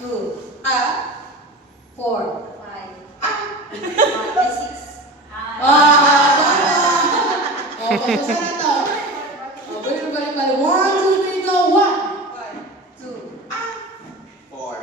2, 4, 5, 6. Tapos na to. Balik. 1, 2, 3, go. 1. 2, 4,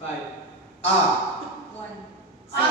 5. 1. 7.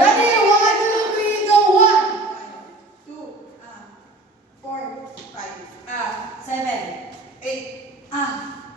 Ready? 1, 2, 3, go. 1. 2, 4, 5, 7, 8,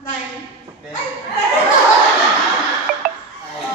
9. 10,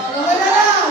Gawin na lang.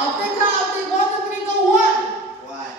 After count, 1, 2, 3, go. 1. 1,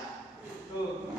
2.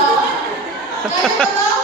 Kaya pa daw?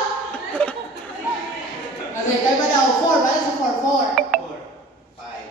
Okay, kaya pa daw. 4. Balik sa 4. 4. 4. 5,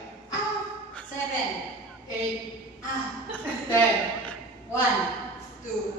7, 8. 10, 10. 1, 2,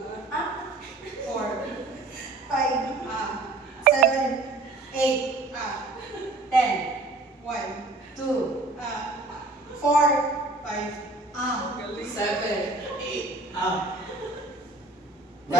4, 5, 7, 8, 10, 1, 2, 4, 5, 7. 8, Ah. 9,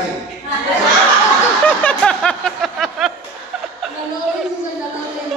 Nalawin sa natin.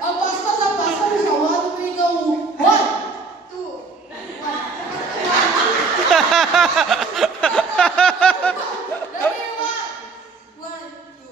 Ang pasta sa 1, 2, 3, go. 1. 2, Ready? 1, 2,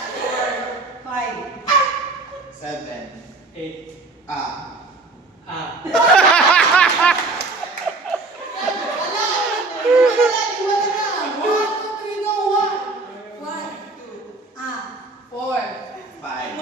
4, 5, 7, 8. ah, Ah. Iwala na. 1, 2, 3, go. 1. 1, 2, 4. 5,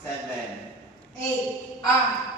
7, 8,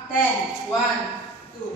10, 1. 2,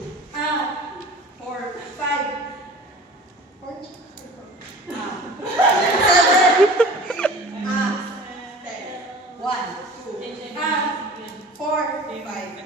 4, 5,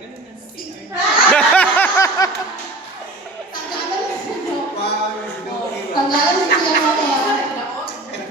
Tanggalan si Kuya Mama.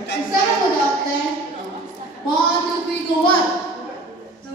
Isa na mo daw, te. 1, 2, 3, go. 1. 2,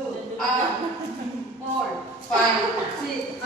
4, 5. 6,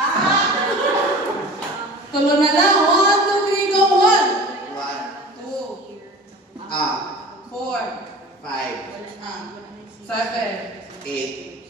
Tulo na lang. 1, 2, 3, go. 1. 1, 2, ah, 4, 5, 7, 8, 10,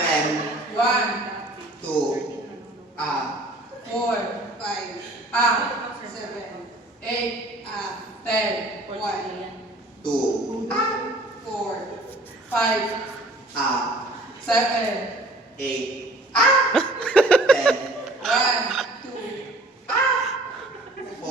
10, 1, 2, 4, 5, 7, 8, 10, 2, 4, 5, 7, 8, 10, 1, 4, 5,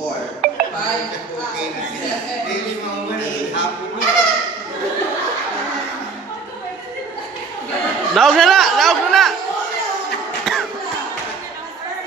okay na. 7. Really, mama, happy mo. Naog na na! Naog na na!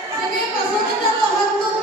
Sige, pasukin na to. Hangtong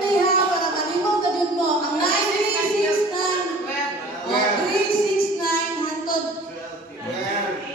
20 ha. Para malimong na dyan mo. Ang 9369. 369 hangtong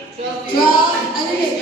12. Ano yun?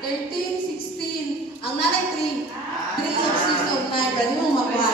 13, 16. Ang nanay 3. 3 of 6 of 9. Pwede mo makuha.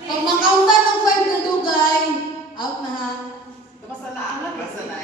Pag makauntan ng 5 na dugay, out na ha.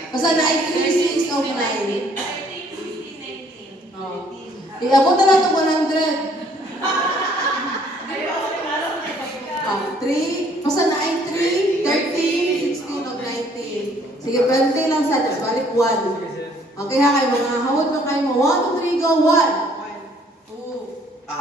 Basta na ay 3, 6 of 9. Oh. Iabot na lang ng 100. 3, basta na ay 3, 13, 16 of 19. Sige, 20 lang sa das. Balik 1. Okay ha kayo mga hawad na kayo mo. 1, 2, 3, go. 1. 2, 4,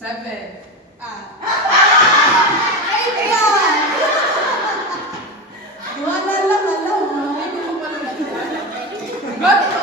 7, 8 yan! Wala lang, alam. Good